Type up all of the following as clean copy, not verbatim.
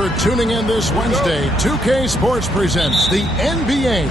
for tuning in this Wednesday. 2K Sports presents the NBA.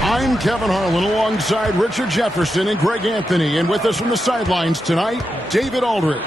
I'm Kevin Harlan alongside Richard Jefferson and Greg Anthony. And with us from the sidelines tonight, David Aldridge.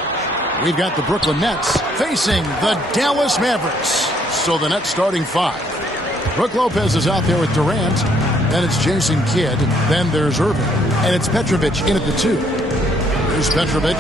We've got the Brooklyn Nets facing the Dallas Mavericks. So the Nets starting five. Brook Lopez is out there with Durant. Then it's Jason Kidd. Then there's Erving. And it's Petrovic in at the two. There's Petrovic.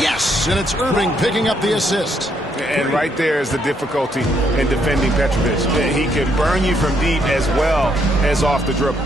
Yes! And it's Erving picking up the assist. And right there is the difficulty in defending Petrovic. He can burn you from deep as well as off the dribble.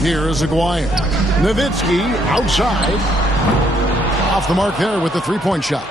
Here is Aguirre. Nowitzki outside. Off the mark there with the three-point shot.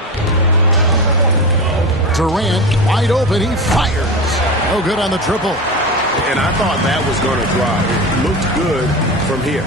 Durant wide open. He fires. No good on the triple. And I thought that was going to drop. It looked good from here.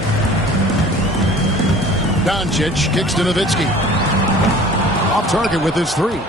Doncic kicks to Nowitzki. Off target with his three.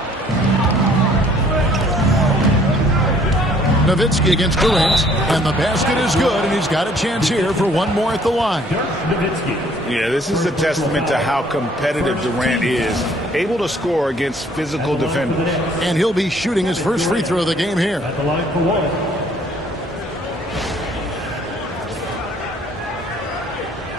Nowitzki against Durant. And the basket is good, and he's got a chance here for one more at the line. Yeah, this is a testament to how competitive Durant is. Able to score against physical defenders. And he'll be shooting his first free throw of the game here. At the line for one.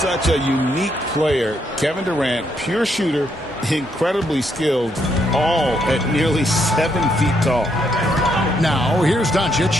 Such a unique player. Kevin Durant, pure shooter, incredibly skilled, all at nearly 7 feet tall. Now, here's Doncic.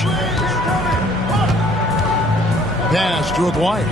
Pass to Aguirre.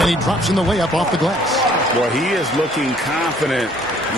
And he drops in the layup off the glass. Boy, he is looking confident.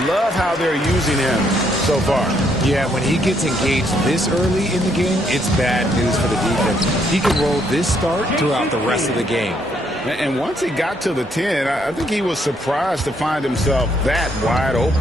Love how they're using him so far. Yeah, when he gets engaged this early in the game, it's bad news for the defense. He can roll this start throughout the rest of the game. And once he got to the 10, I think he was surprised to find himself that wide open.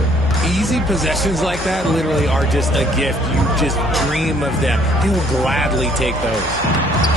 Easy possessions like that literally are just a gift. You just dream of them. He will gladly take those.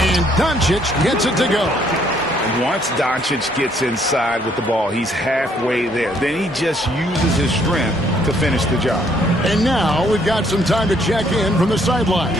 And Doncic gets it to go. Once Doncic gets inside with the ball, he's halfway there. Then he just uses his strength to finish the job. And now we've got some time to check in from the sideline.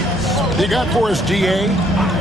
You got for us, DA?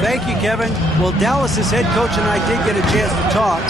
Thank you, Kevin. Well, Dallas's head coach and I did get a chance to talk.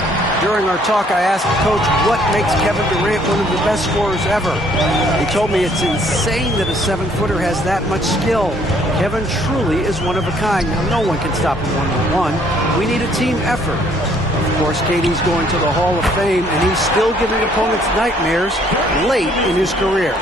During our talk, I asked the coach what makes Kevin Durant one of the best scorers ever. He told me it's insane that a 7-footer has that much skill. Kevin truly is one of a kind. Now, no one can stop him one-on-one. We need a team effort. Of course, KD's going to the Hall of Fame, and he's still giving opponents nightmares late in his career.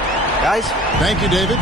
Guys? Thank you, David.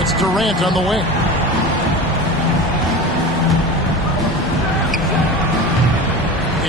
It's Durant on the wing.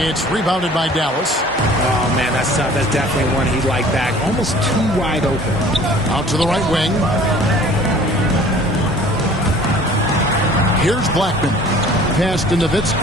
It's rebounded by Dallas. Oh, man, that's tough. That's definitely one he'd like back. Almost too wide open. Out to the right wing. Here's Blackman. Pass to Nowitzki.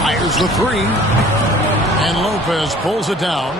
Fires the three. And Lopez pulls it down.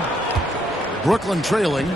Brooklyn trailing.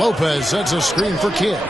Lopez sets a screen for Kidd.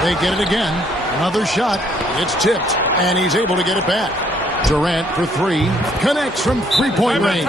They get it again. Another shot. It's tipped. And he's able to get it back. Durant for three. Connects from three-point range.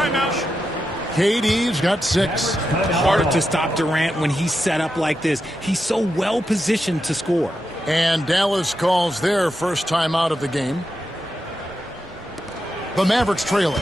KD's got 6. Harder to stop Durant when he's set up like this. He's so well positioned to score. And Dallas calls their first time out of the game. The Mavericks trailing.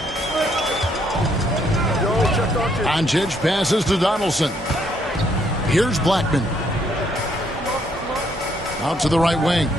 Doncic passes to Donaldson. Here's Blackman. Out to the right wing.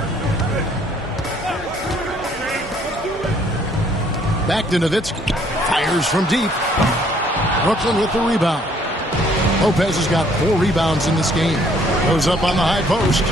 Back to Nowitzki. Fires from deep. Brooklyn with the rebound. Lopez has got 4 rebounds in this game. Goes up on the high post.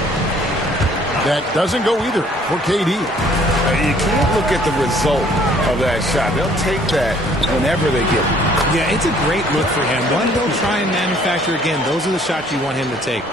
That doesn't go either for KD. You can't look at the result of that shot. They'll take that whenever they get it. Yeah, it's a great look for him. One they'll try and manufacture again. Those are the shots you want him to take.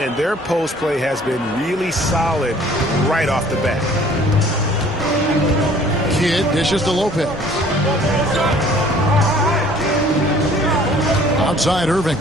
And their post play has been really solid right off the bat. Kidd dishes to Lopez. Outside Erving.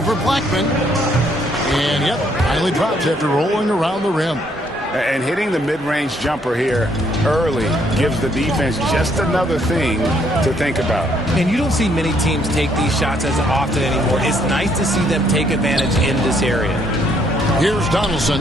over Blackman. And, yep, finally drops after rolling around the rim. And hitting the mid-range jumper here early gives the defense just another thing to think about. And you don't see many teams take these shots as often anymore. It's nice to see them take advantage in this area. Here's Donaldson.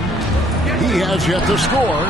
He has yet to score.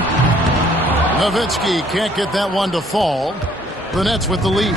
Nowitzki can't get that one to fall. The Nets with the lead.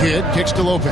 Kidd kicks to Lopez.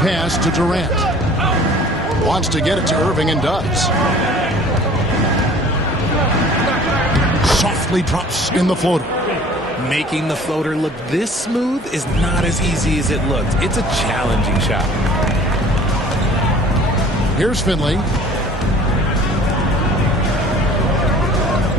Pass to Durant. Wants to get it to Erving and does. Softly drops in the floater. Making the floater look this smooth is not as easy as it looks. It's a challenging shot. Here's Finley.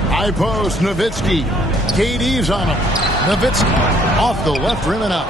High post, Nowitzki. KD's on him. Nowitzki off the left rim and out.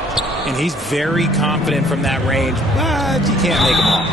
And he's very confident from that range, but he can't make them all.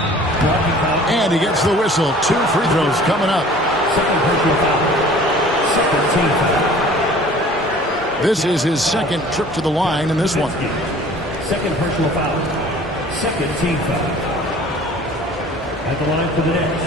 And he gets the whistle. 2 free throws coming up. This is his second trip to the line in this one. Second personal foul. Second team foul. At the line for the Nets,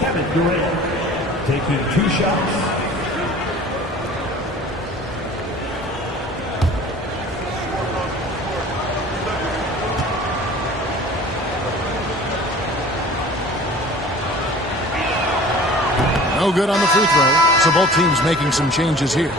Kevin Durant taking 2 shots. No good on the free throw, so both teams making some changes here.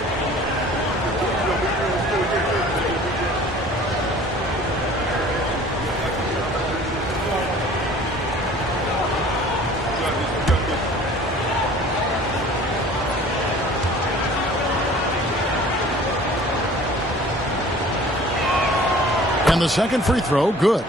And the second free throw, good.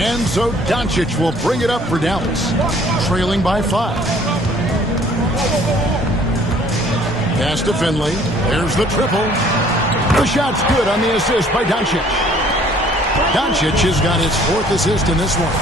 And so Doncic will bring it up for Dallas, trailing by 5. Pass to Finley. There's the triple. The shot's good on the assist by Doncic. Doncic has got his 4th assist in this one.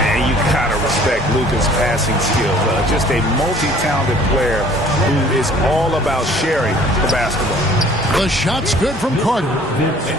Man, you gotta respect Luka's passing skills. Just a multi-talented player who is all about sharing the basketball. The shot's good from Carter.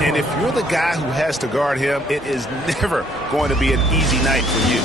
And if you're the guy who has to guard him, it is never going to be an easy night for you.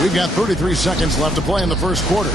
We've got 33 seconds left to play in the first quarter.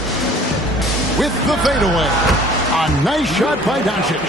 With the fadeaway. A nice shot by Doncic.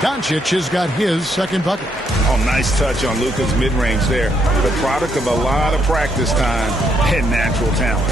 Doncic has got his second bucket. Oh, nice touch on Luka's mid-range there. The product of a lot of practice time and natural talent.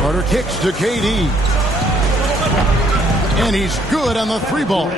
Carter kicks to KD. And he's good on the 3-ball.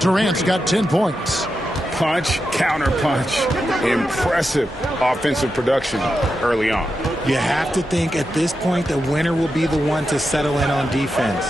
Durant's got 10 points. Punch, counter punch. Impressive offensive production early on. You have to think at this point the winner will be the one to settle in on defense.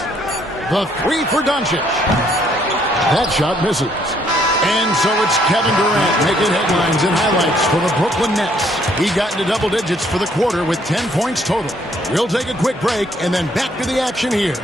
The 3 for Doncic. That shot misses. And so it's Kevin Durant making headlines and highlights for the Brooklyn Nets. He got into double digits for the quarter with 10 points total. We'll take a quick break and then back to the action here.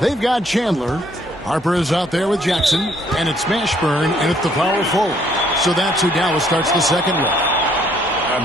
They've got Chandler. Harper is out there with Jackson. And it's Mashburn and it's the power forward. So that's who Dallas starts the second with.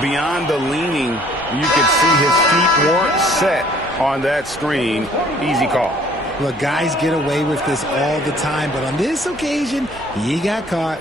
Beyond the leaning, you can see his feet weren't set on that screen. Easy call. Look, guys get away with this all the time, but on this occasion, he got caught.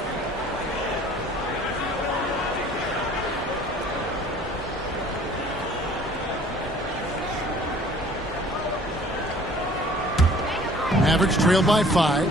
Mavericks trail by 5.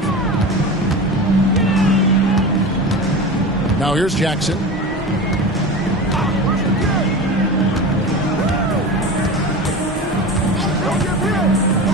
Now here's Jackson.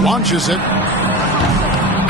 Launches it.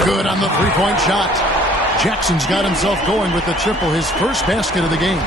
Good on the 3-point shot. Jackson's got himself going with the triple, his first basket of the game.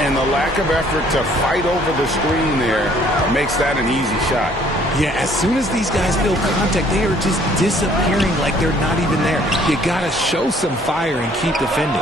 And the lack of effort to fight over the screen there makes that an easy shot. Yeah, as soon as these guys feel contact, they are just disappearing like they're not even there. You got to show some fire and keep defending.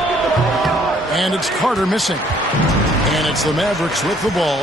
And it's Carter missing. And it's the Mavericks with the ball,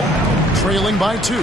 trailing by 2.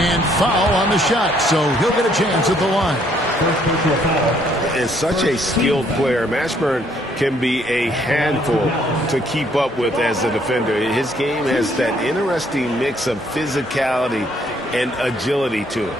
And foul on the shot, so he'll get a chance at the line. First personal foul. and such a skilled player. Mashburn can be a handful to keep up with as a defender. His game has that interesting mix of physicality and agility to it.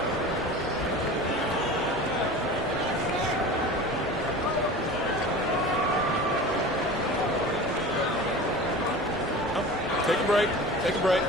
Take a break. Take a break.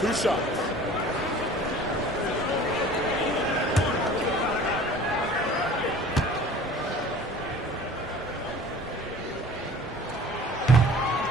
2 shots.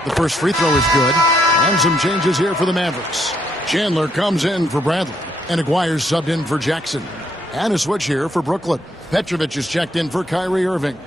The first free throw is good. And some changes here for the Mavericks. Chandler comes in for Bradley. And Aguirre's subbed in for Jackson. And a switch here for Brooklyn. Petrovic is checked in for Kyrie Irving.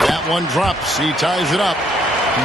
That one drops. He ties it up.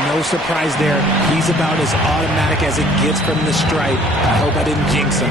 No surprise there. He's about as automatic as it gets from the stripe. I hope I didn't jinx him.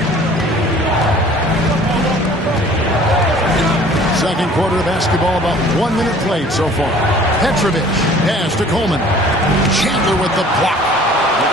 Second quarter of basketball, about 1 minute played so far. Petrovic pass to Coleman. Chandler with the block.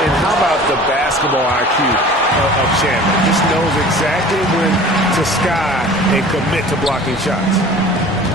And how about the basketball IQ of Chandler? Just knows exactly when to sky and commit to blocking shots.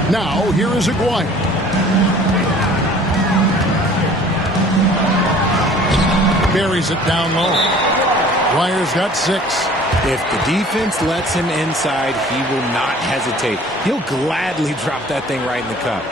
Now, here is Aguirre. Buries it down low. Aguirre's got 6. If the defense lets him inside, he will not hesitate. He'll gladly drop that thing right in the cup.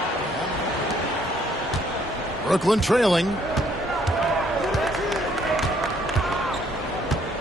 Brooklyn trailing.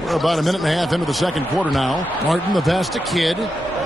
We're about a minute and a half into the second quarter now. Martin, the pass to Kidd,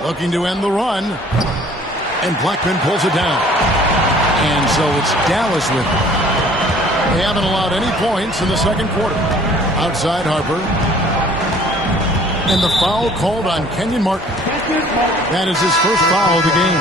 looking to end the run. And Blackman pulls it down. And so it's Dallas with it. They haven't allowed any points in the second quarter. Outside Harper. And the foul called on Kenyon Martin. That is his first foul of the game.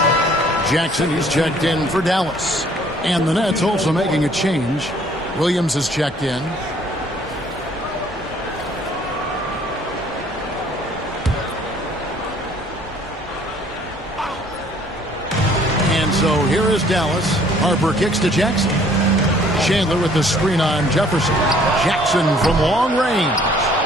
Jackson is checked in for Dallas. And the Nets also making a change. Williams is checked in. And so here is Dallas. Harper kicks to Jackson. Chandler with the screen on Jefferson. Jackson from long range.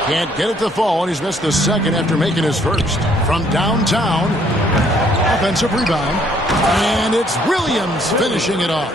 Can't get it to fall, and he's missed the second after making his first. From downtown, offensive rebound. And it's Williams finishing it off.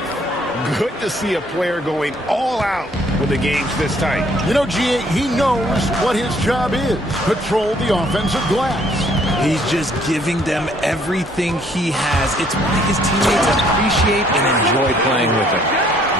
Good to see a player going all out when the game's this tight. You know, G.A., he knows what his job is. Control the offensive glass. He's just giving them everything he has. It's why his teammates appreciate and enjoy playing with him.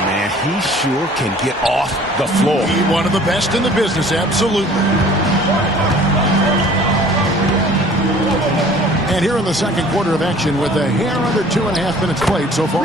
Man, he sure can get off the floor. He's one of the best in the business, absolutely. And here in the second quarter of action with a hair under 2.5 minutes played so far.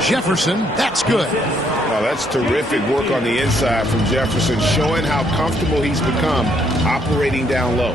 Jefferson, that's good. Oh, that's terrific work on the inside from Jefferson, showing how comfortable he's become operating down low.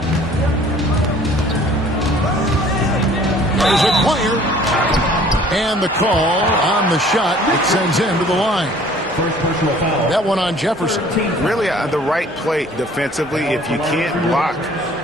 There's a player. And the call on the shot, it sends him to the line. First personal foul. That one on Jefferson. Really the right play defensively. If you can't block,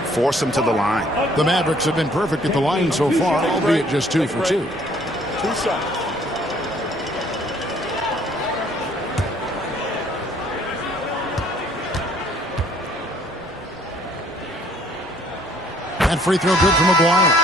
force him to the line. The Mavericks have been perfect at the line so far, albeit just 2 for 2. 2 shots. That free throw good from Aguirre.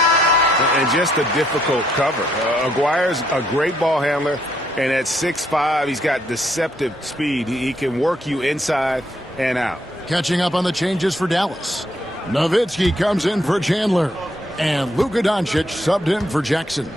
And just a difficult cover. Aguirre's a great ball handler, and at 6'5", he's got deceptive speed. He can work you inside and out. Catching up on the changes for Dallas. Nowitzki comes in for Chandler. And Luka Doncic subbed in for Jackson.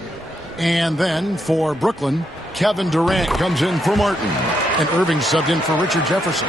And then for Brooklyn, Kevin Durant comes in for Martin. And Erving subbed in for Richard Jefferson.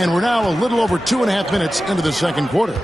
And we're now a little over 2.5 minutes into the second quarter.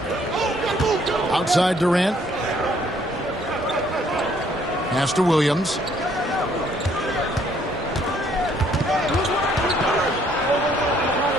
Outside Durant. Pass to Williams.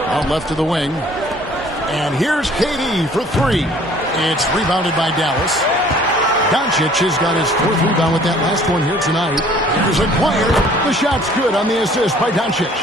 Out left to the wing. And here's KD for 3. It's rebounded by Dallas. Doncic has got his 4th rebound with that last one here tonight. Here's Aguirre. The shot's good on the assist by Doncic.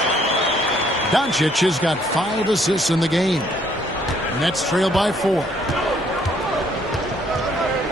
Doncic has got 5 assists in the game. Nets trail by 4.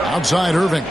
Outside Erving.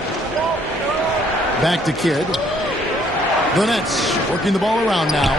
Back to Kidd. The Nets working the ball around now.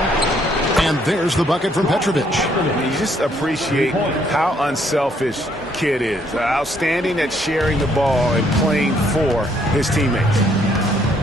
And there's the bucket from Petrovic. You just appreciate how unselfish Kid is. Outstanding at sharing the ball and playing for his teammates.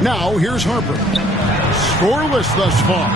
Now here's Harper. Scoreless thus far.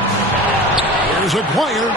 Here's Aguirre.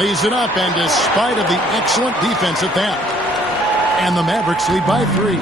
Lays it up, and despite of the excellent defense at that, and the Mavericks lead by 3.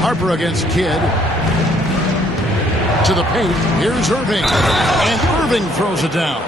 Harper against Kidd. To the paint. Here's Erving. And Erving throws it down.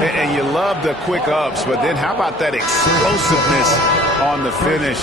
And you love the quick ups, but then how about that explosiveness on the finish?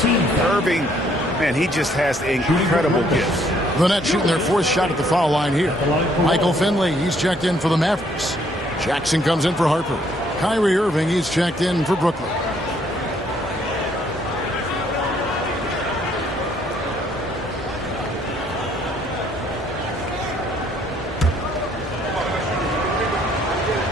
Erving, man, he just has incredible gifts. The Nets shooting their 4th shot at the foul line here. Michael Finley, he's checked in for the Mavericks. Jackson comes in for Harper. Kyrie Irving, he's checked in for Brooklyn.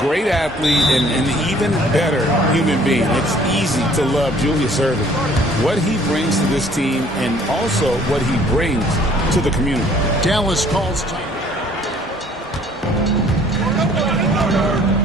Great athlete and an even better human being. It's easy to love Julius Erving. What he brings to this team and also what he brings to the community. Dallas calls time.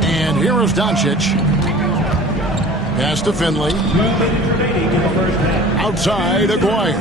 And here is Doncic. Pass to Finley. Outside, Aguirre.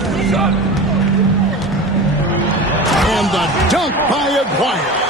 And the dunk by Aguirre.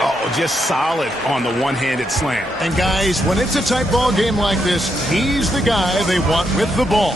Oh, just solid on the one-handed slam. And guys, when it's a tight ball game like this, he's the guy they want with the ball.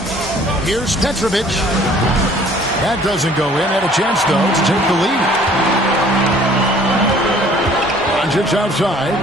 Here's Petrovic. That doesn't go in. Had a chance, though, to take the lead. Doncic outside.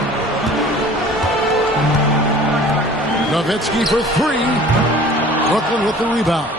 Nowitzki for 3. Brooklyn with the rebound.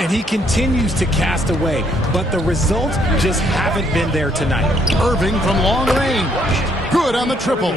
And he continues to cast away, but the results just haven't been there tonight. Erving from long range. Good on the triple.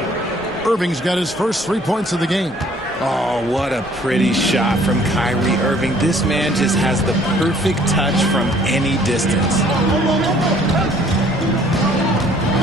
Irving's got his first 3 points of the game. Oh, what a pretty shot from Kyrie Irving. This man just has the perfect touch from any distance.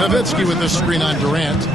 Nowitzki with the screen on Durant.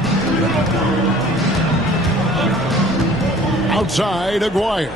Outside, Aguirre.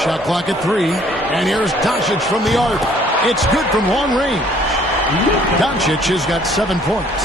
Shot clock at 3. And here's Doncic from the arc. It's good from long range. Doncic has got 7 points.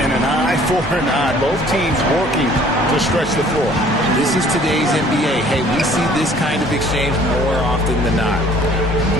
And an eye for an eye. Both teams working to stretch the floor. This is today's NBA. Hey, we see this kind of exchange more often than not.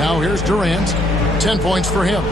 Now here's Durant. 10 points for him.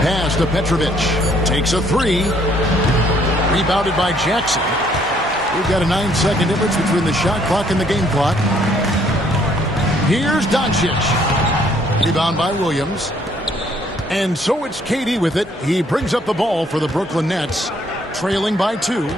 Pass to Petrovic. Takes a 3. Rebounded by Jackson. We've got a 9-second difference between the shot clock and the game clock. Here's Doncic. Rebound by Williams. And so it's KD with it. He brings up the ball for the Brooklyn Nets, trailing by 2.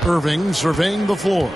Erving surveying the floor.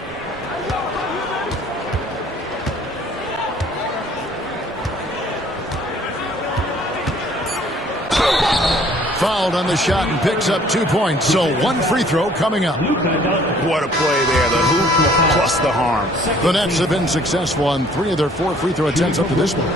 Fouled on the shot and picks up 2 points. So 1 free throw coming up. What a play there. The hoop plus the harm. The Nets have been successful on 3 of their 4 free throw attempts up to this point.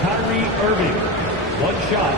Kyrie Irving, 1 shot.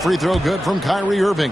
Free throw good from Kyrie Irving.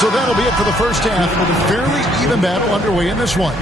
So that'll be it for the first half with a fairly even battle underway in this one.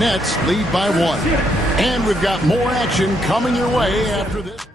Nets lead by 1. And we've got more action coming your way after this.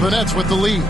The Nets with the lead.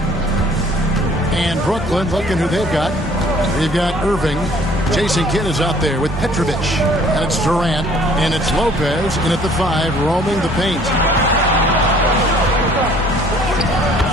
And Brooklyn looking who they've got. They've got Erving. Jason Kidd is out there with Petrovic. And it's Durant. And it's Lopez in at the 5, roaming the paint.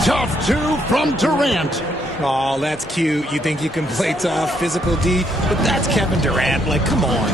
Tough two from Durant. Oh, that's cute. You think you can play tough, physical D, but that's Kevin Durant. Like, come on.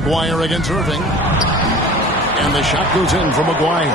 Maguire against Erving. And the shot goes in from Maguire.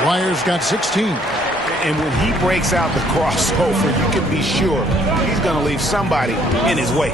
Maguire's got 16. And when he breaks out the crossover, you can be sure he's going to leave somebody in his way.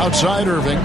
Outside Erving.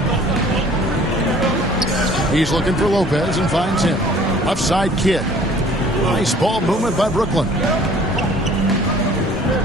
He's looking for Lopez and finds him. Left side Kidd. Nice ball movement by Brooklyn.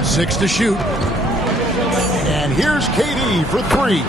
6 to shoot. And here's KD for 3.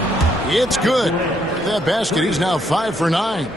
It's good. That basket, he's now 5 for 9.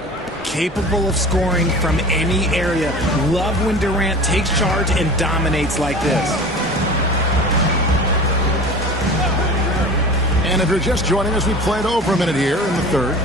Capable of scoring from any area. Love when Durant takes charge and dominates like this. And if you're just joining us, we played over a minute here in the third.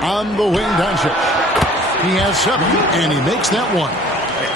On the wing, Doncic. He has 7, and he makes that one.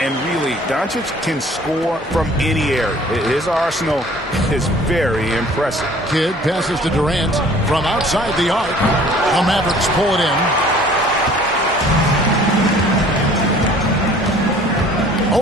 And really, Doncic can score from any area. His arsenal is very impressive. Kidd passes to Durant from outside the arc. The Mavericks pull it in.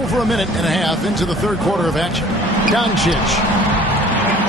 Over a minute and a half into the third quarter of action. Doncic.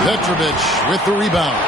Petrovic with the rebound.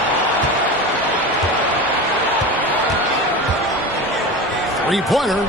3-pointer.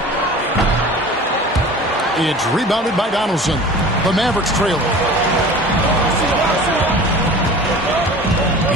It's rebounded by Donaldson. The Mavericks trail it.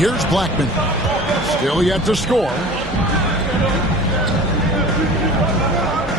Here's Blackman. Still yet to score.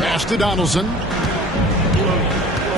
Pass to Donaldson.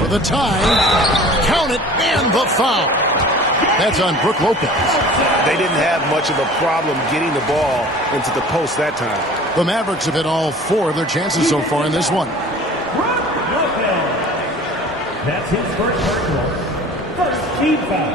For the tie. Count it, and the foul. That's on Brook Lopez. They didn't have much of a problem getting the ball into the post that time. The Mavericks have hit all 4 of their chances so far in this one. That's his first personal. First team foul.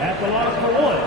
At the line for 1,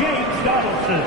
James Donaldson.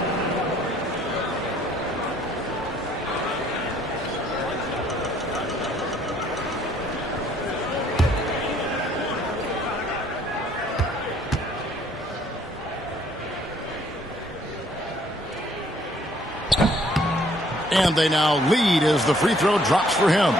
And they now lead as the free throw drops for him.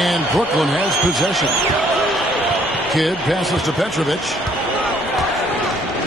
And Brooklyn has possession. Kidd passes to Petrovic.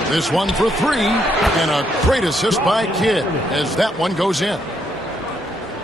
This one for 3. And a great assist by Kidd as that one goes in.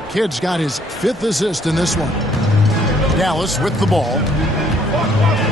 Kidd's got his 5th assist in this one. Dallas with the ball.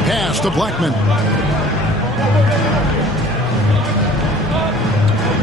Pass to Blackman.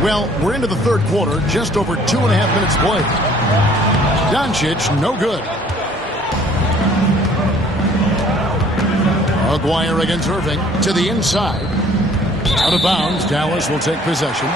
Well, we're into the third quarter, just over 2.5 minutes played. Doncic, no good. Maguire against Erving to the inside. Out of bounds, Dallas will take possession.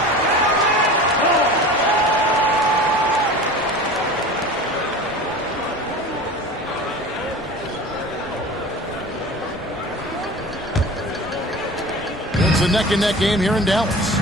It's a neck-and-neck game here in Dallas.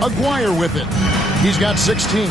Maguire with it. He's got 16.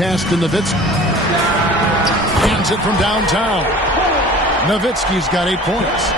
Pass to Nowitzki. Hands it from downtown. Nowitzki's got 8 points.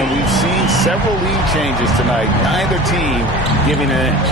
And we've seen several lead changes tonight. Neither team giving an edge.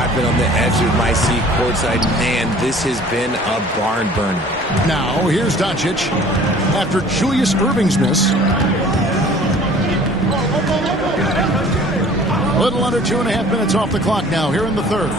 I've been on the edge of my seat courtside. Man, this has been a barn burner. Now, here's Doncic. After Julius Erving's miss. A little under 2.5 minutes off the clock now here in the third.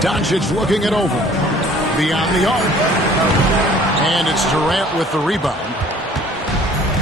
Doncic looking it over. Beyond the arc. And it's Durant with the rebound.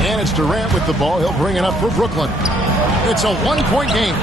And it's Durant with the ball. He'll bring it up for Brooklyn. It's a 1-point game.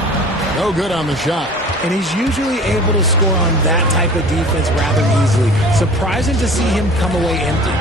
No good on the shot. And he's usually able to score on that type of defense rather easily. Surprising to see him come away empty.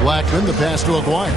Blackman, the pass to Maguire.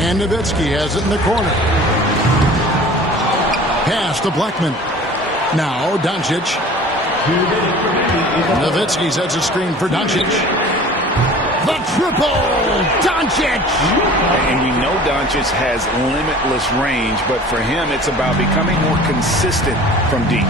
And Nowitzki has it in the corner. Pass to Blackman. Now Doncic. Nowitzki sets a screen for Doncic. The triple! Doncic! And we know Doncic has limitless range, but for him, it's about becoming more consistent from deep.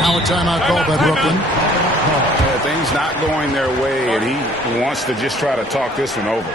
Now a timeout called by Brooklyn. I things not going their way, and he wants to just try to talk this one over.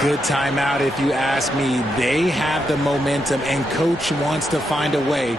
Good timeout, if you ask me. They have the momentum, and Coach wants to find a way.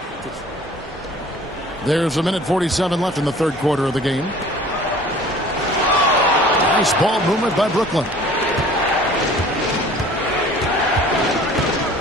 There's 1:47 left in the third quarter of the game. Nice ball movement by Brooklyn.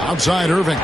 Outside Erving.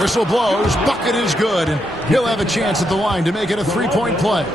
Whistle blows. Bucket is good, and he'll have a chance at the line to make it a three-point play.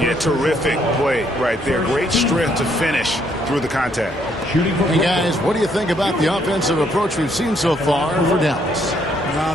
Yeah, terrific play right there. Great strength to finish through the contact. Hey, guys, what do you think about the offensive approach we've seen so far for Dallas?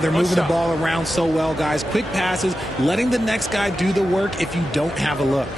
They're moving the ball around so well, guys. Quick passes, letting the next guy do the work if you don't have a look.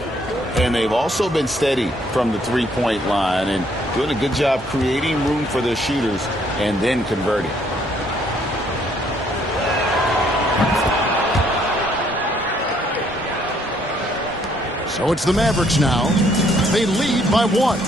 And they've also been steady from the three-point line and doing a good job creating room for their shooters and then converting. So it's the Mavericks now. They lead by 1.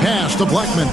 Pass to Blackman.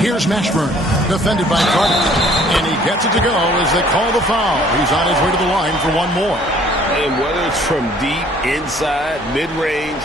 Here's Mashburn, defended by Carter. And he gets it to go as they call the foul. He's on his way to the line for one more. And whether it's from deep, inside, mid-range,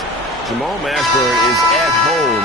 Jamal Mashburn is at home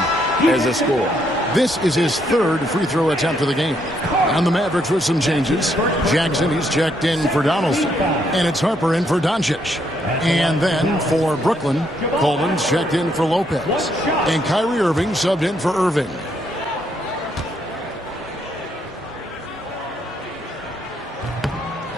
as a scorer. This is his third free throw attempt of the game. And the Mavericks with some changes. Jackson, he's checked in for Donaldson. And it's Harper in for Doncic. And then for Brooklyn, Coleman's checked in for Lopez. And Kyrie Irving subbed in for Erving.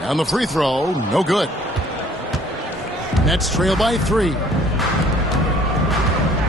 And the free throw, no good. Nets trail by 3.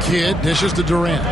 Kidd dishes to Durant.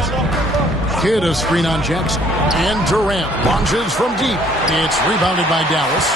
Kidd a screen on Jackson. And Durant launches from deep. It's rebounded by Dallas.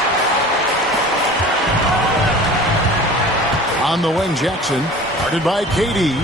On the wing, Jackson. Guarded by KD.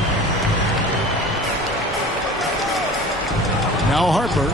Now Harper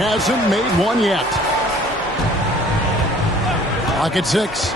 hasn't made one yet. Clock at 6.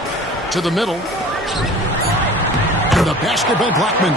To the middle. To the basket by Blackman.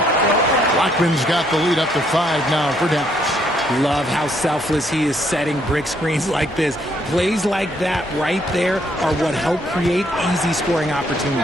Blackman's got the lead up to 5 now for Dallas. Love how selfless he is setting brick screens like this. Plays like that right there are what help create easy scoring opportunities.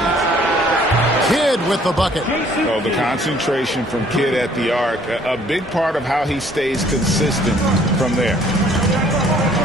Kidd with the bucket. Oh, the concentration from Kidd at the arc, a big part of how he stays consistent from there.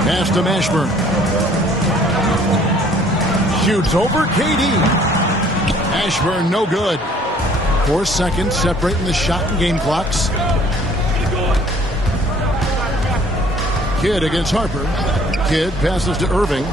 Pass to Mashburn. Shoots over KD. Mashburn no good. 4 seconds separating the shot and game clocks. Kidd against Harper. Kidd passes to Erving.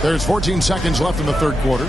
There's 14 seconds left in the third quarter.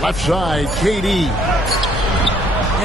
Left side, KD.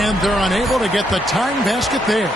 And they're unable to get the tying basket there.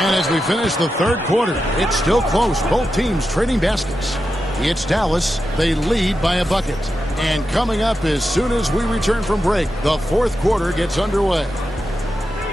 And as we finish the third quarter, it's still close. Both teams trading baskets. It's Dallas. They lead by a bucket. And coming up as soon as we return from break, the fourth quarter gets underway.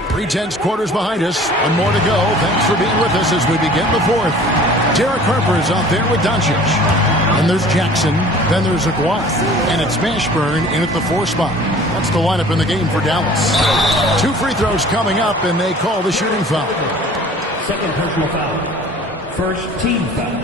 3 tenths quarters behind us. One more to go. Thanks for being with us as we begin the fourth. Derek Harper is out there with Doncic. Then there's Jackson. Then there's Aguirre. And it's Mashburn in at the 4 spot. That's the lineup in the game for Dallas. 2 free throws coming up, and they call the shooting foul. Second personal foul. First team foul.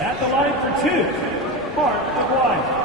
At the line for 2, Mark Aguirre.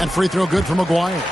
That free throw good from Aguirre.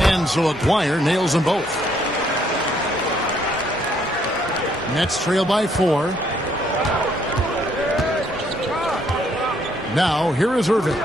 And so Aguirre nails them both. Nets trail by 4. Now, here is Erving.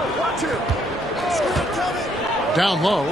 Down low.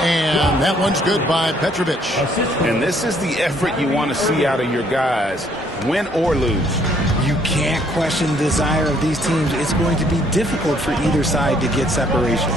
And that one's good by Petrovic. And this is the effort you want to see out of your guys, win or lose. You can't question the desire of these teams. It's going to be difficult for either side to get separation.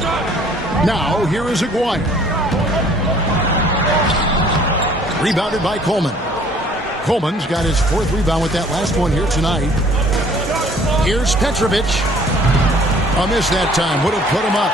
Now, here is Aguirre. Rebounded by Coleman. Coleman's got his 4th rebound with that last one here tonight. Here's Petrovic. A miss that time. Would have put him up.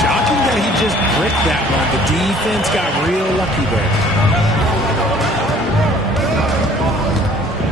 Shocking that he just bricked that one. The defense got real lucky there.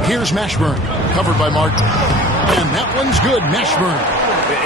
Here's Mashburn. Covered by Martin. And that one's good. Mashburn.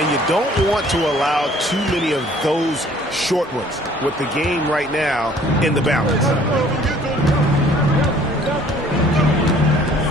And you don't want to allow too many of those short ones with the game right now in the balance.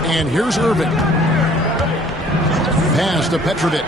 And here's Erving. Pass to Petrovic.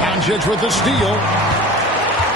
Doncic with the steal.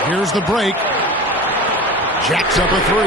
Here's the break. Jacks up a 3.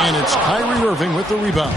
And it's Kyrie Irving with the rebound.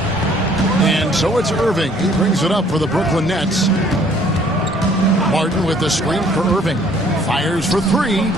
And so it's Irving. He brings it up for the Brooklyn Nets. Martin with the screen for Irving. Fires for 3.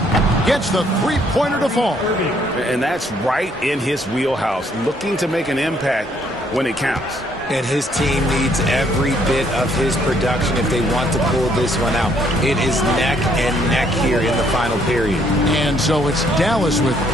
Gets the three-pointer to fall. And that's right in his wheelhouse. Looking to make an impact when it counts. And his team needs every bit of his production if they want to pull this one out. It is neck and neck here in the final period. And so it's Dallas with it.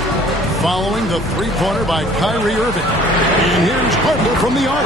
Following the three-pointer by Kyrie Irving. And here's Harper from the arc.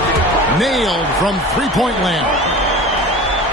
Nailed from three-point land.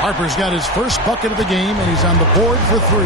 Harper's got his first bucket of the game, and he's on the board for 3.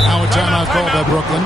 Now a timeout called by Brooklyn.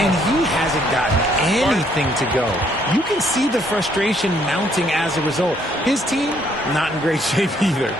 And he hasn't gotten anything to go. You can see the frustration mounting as a result. His team, not in great shape either.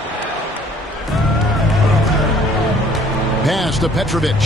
Pass to Petrovic.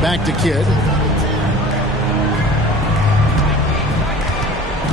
Back to Kidd.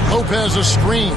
Lopez a screen.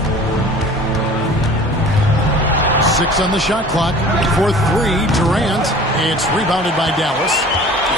6 on the shot clock. For 3, Durant. It's rebounded by Dallas.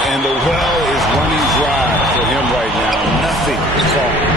And the well is running dry for him right now. Nothing is falling.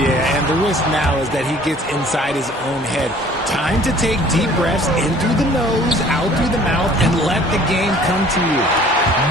Yeah, and the risk now is that he gets inside his own head. Time to take deep breaths in through the nose, out through the mouth, and let the game come to you.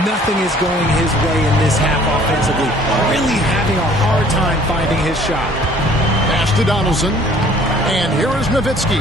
Nothing is going his way in this half offensively. Really having a hard time finding his shot. Pass to Donaldson. And here is Nowitzki.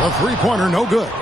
A three-pointer, no good.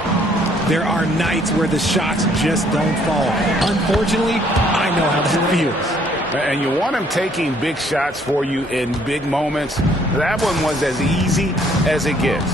There are nights where the shots just don't fall. Unfortunately, I know how that feels. And you want him taking big shots for you in big moments. That one was as easy as it gets.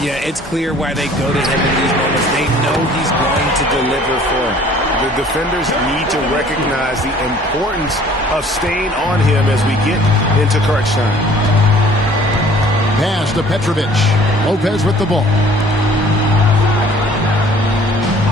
Yeah, it's clear why they go to him in these moments. They know he's going to deliver for them. The defenders need to recognize the importance of staying on him as we get into crunch time. Pass to Petrovic. Lopez with the ball.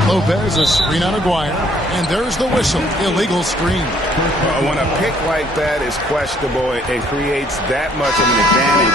Lopez, a screen on Aguirre, and there's the whistle. Illegal screen. When a pick like that is questionable and creates that much of an advantage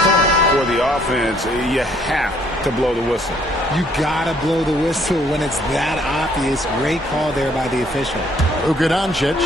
for the offense, you have to blow the whistle. You gotta blow the whistle when it's that obvious. Great call there by the official. Luka Doncic,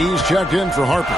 he's checked in for Harper.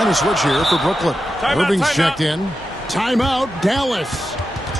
On a switch here for Brooklyn. Irving's checked in. Timeout, Dallas.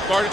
Start it.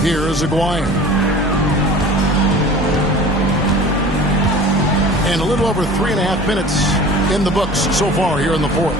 Here is Aguirre. And a little over 3.5 minutes in the books so far here in the 4th.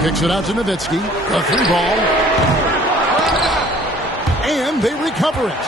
Kicks it out to Nowitzki. A 3-ball. And they recover it.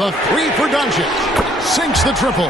The 3 for Doncic. Sinks the triple.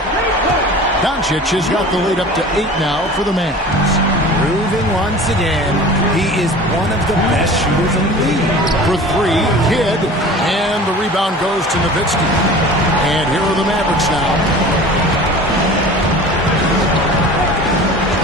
Doncic has got the lead up to 8 now for the Mavs. Proving once again, he is one of the best shooters in the league. For 3, Kidd, and the rebound goes to Nowitzki. And here are the Mavericks now.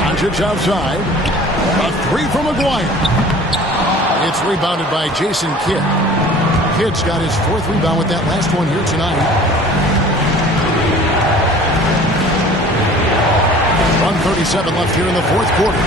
Doncic outside. A 3 from Aguirre. It's rebounded by Jason Kidd. Kidd's got his 4th rebound with that last one here tonight. 1:37 left here in the 4th quarter.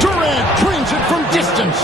Durant drains it from distance.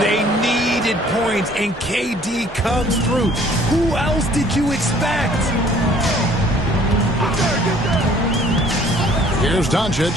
They needed points, and KD comes through. Who else did you expect? Here's Doncic.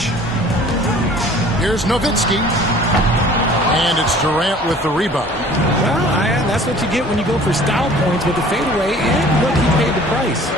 Here's Nowitzki. And it's Durant with the rebound. Well, that's what you get when you go for style points with the fadeaway, and look, he paid the price.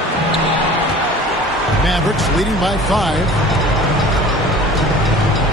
Mavericks leading by 5.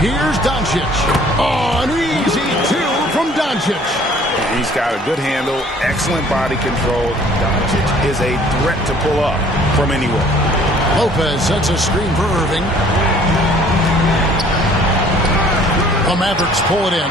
Here's Doncic. Oh, an easy 2 from Doncic. He's got a good handle, excellent body control. Doncic is a threat to pull up from anywhere. Lopez sets a screen for Erving. The Mavericks pull it in.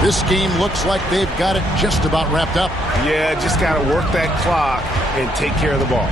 This game looks like they've got it just about wrapped up. Yeah, just got to work that clock and take care of the ball.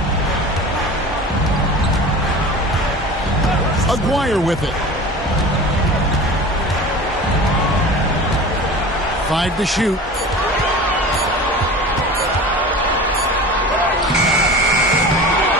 Aguirre with it. 5 to shoot.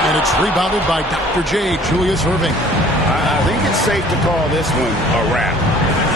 And it's rebounded by Dr. J, Julius Erving. I think it's safe to call this one a wrap.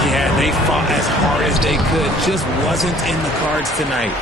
Yeah, they fought as hard as they could. Just wasn't in the cards tonight.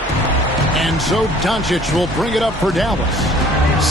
And so Doncic will bring it up for Dallas.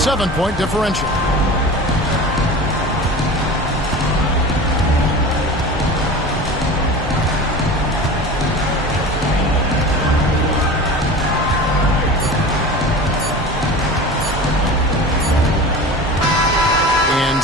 7-point differential.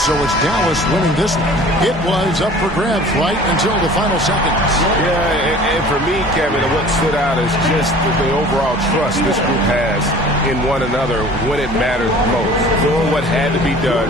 So it's Dallas winning this one. It was up for grabs right until the final seconds. Yeah, and for me, Kevin, what stood out is just the overall trust this group has in one another when it mattered most. Doing what had to be done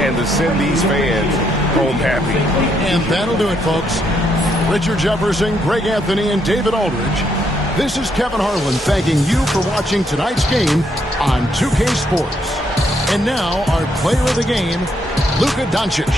and to send these fans home happy. And that'll do it, folks. Richard Jefferson, Greg Anthony, and David Aldridge. This is Kevin Harlan thanking you for watching tonight's game on 2K Sports. And now, our player of the game, Luka Doncic.